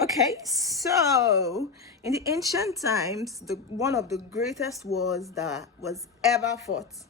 Okay, so in the ancient times, the one of the greatest wars that was ever fought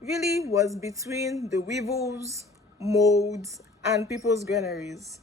really was between the weevils, molds, and people's granaries.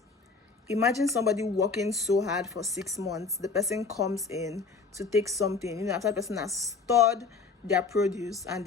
Imagine somebody working so hard for 6 months. The person comes in to take something, after the person has stored their produce and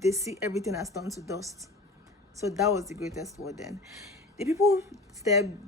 they see everything has turned to dust. So that was the greatest war then. The people started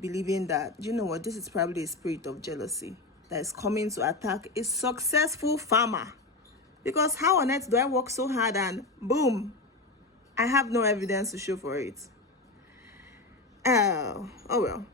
believing that, you know what, this is probably a spirit of jealousy that is coming to attack a successful farmer. Because how on earth do I work so hard and boom, I have no evidence to show for it? Oh well.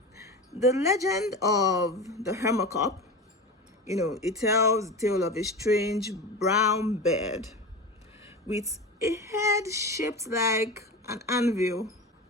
The legend of the Hermocop, it tells the tale of a strange brown bird with a head shaped like an anvil.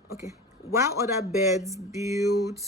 Okay. While other birds built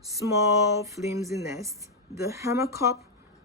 small, flimsy nests, the Hammercop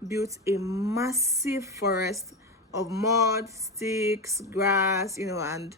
built a massive forest of mud, sticks, grass, and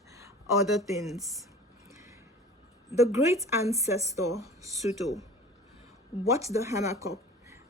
other things. The great ancestor Suto watched the Hammercop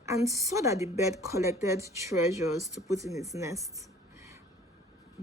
and saw that the bird collected treasures to put in its nest.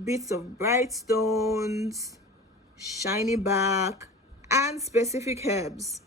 Bits of bright stones, shiny bark, and specific herbs.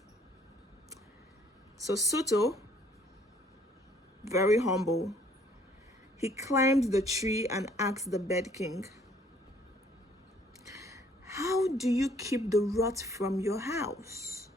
So Suto, very humble, he climbed the tree and asked the bird king, "How do you keep the rot from your house?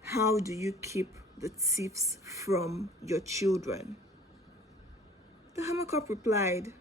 How do you keep the thieves from your children?" The Hammercop replied,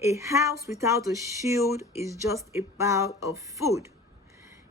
"A house without a shield is just a pile of food.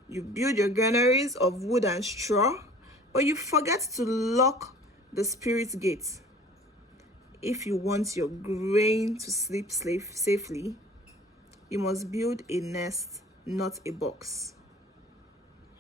You build your granaries of wood and straw, but you forget to lock the spirit gate. If you want your grain to sleep safely, you must build a nest, not a box."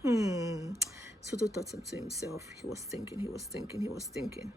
Soto thought to himself. He was thinking.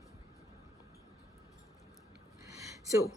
So,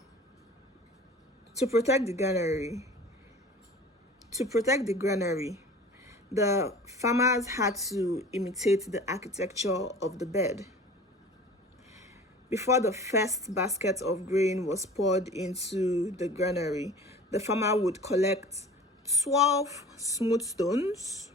to protect the granary, the farmers had to imitate the architecture of the bed. Before the first basket of grain was poured into the granary, the farmer would collect 12 smooth stones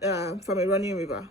from a running river.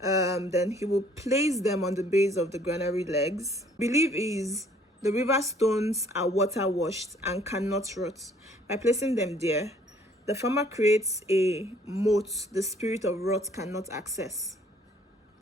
Then he will place them on the base of the granary legs. Belief is the river stones are water washed and cannot rot. By placing them there, the farmer creates a moat the spirit of rot cannot access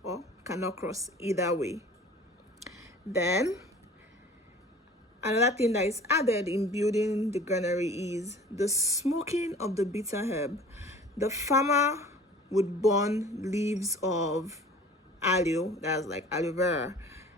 or cannot cross, either way. Then another thing that is added in building the granary is the smoking of the bitter herb. The farmer would burn leaves of aloe, that's like aloe vera,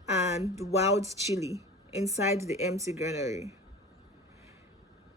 and wild chili inside the empty granary.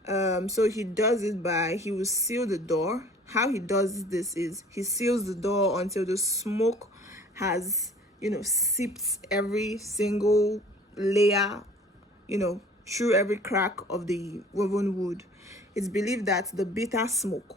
So he does it he will seal the door. How he does this is he seals the door until the smoke has, seeped every single layer, through every crack of the woven wood. It's believed that the bitter smoke,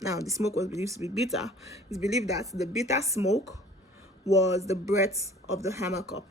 now the smoke was believed to be bitter, it's believed that the bitter smoke was the breath of the Hammercop,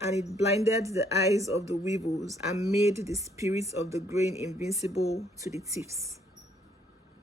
and it blinded the eyes of the weevils and made the spirits of the grain invincible to the thieves.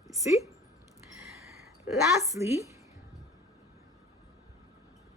You see? Lastly,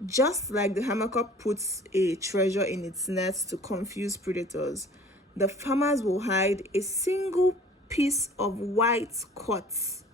just like the Hammercop puts a treasure in its net to confuse predators, the farmers will hide a single piece of white quartz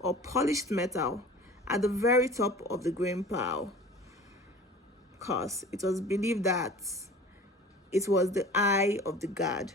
or polished metal at the very top of the grain pile, because it was believed that it was the eye of the god,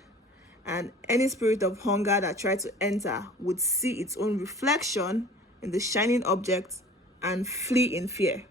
and any spirit of hunger that tried to enter would see its own reflection in the shining object and flee in fear.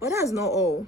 But that's not all.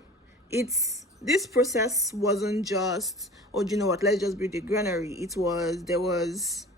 This process wasn't just, oh, do you know what, let's just build a granary. There was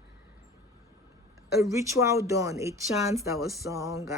a ritual done, a chant that was sung,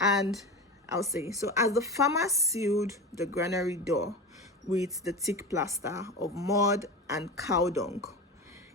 and I'll say, so as the farmer sealed the granary door with the thick plaster of mud and cow dung,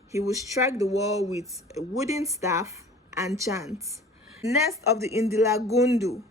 he would strike the wall with a wooden staff and chant, Nest of the Indilagundu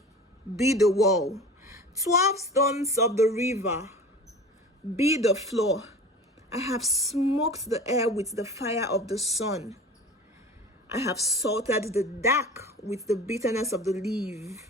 be the wall. 12 stones of the river be the floor. I have smoked the air with the fire of the sun. I have salted the dark with the bitterness of the leaf.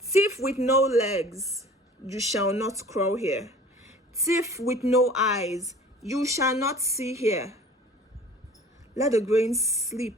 Thief with no legs, you shall not crawl here. Thief with no eyes, you shall not see here. Let the grain sleep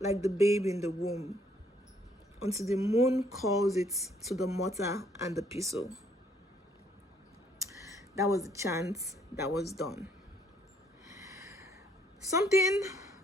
like the babe in the womb, until the moon calls it to the mortar and the pestle. That was the chant that was done.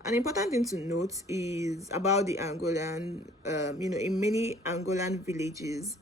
An important thing to note is about the Angolan, in many Angolan villages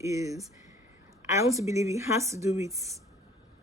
I also believe it has to do with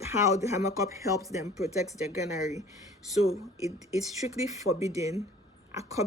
how the hammer cup helped them protect their granary. So it's strictly forbidden,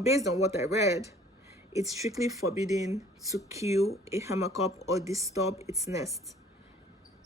based on what I read, it's strictly forbidden to kill a hammer cup or disturb its nest.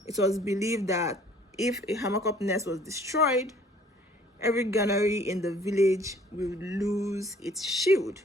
It was believed that if a hammer cup nest was destroyed, every granary in the village will lose its shield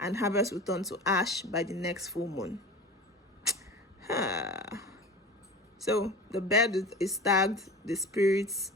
and harvest will turn to ash by the next full moon. So the bird is tagged the spirits.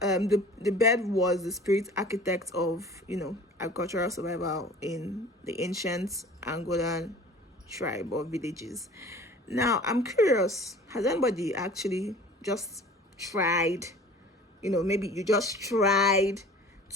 The bird was the spirit architect of agricultural survival in the ancient Angolan tribe or villages. Now I'm curious, has anybody actually just tried, maybe you just tried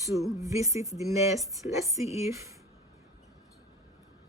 to visit the nest? Let's see if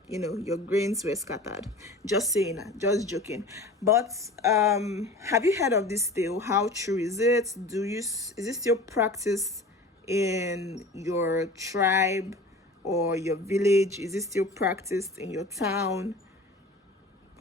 your grains were scattered. Just saying that, just joking. But have you heard of this tale? How true is it? Is it still practiced in your tribe or your village? Is it still practiced in your town?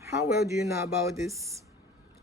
How well do you know about this?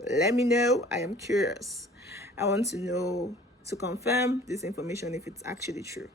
Let me know. I am curious. I want to know, to confirm this information, if it's actually true.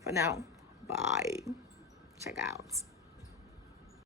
For now, bye. Check out.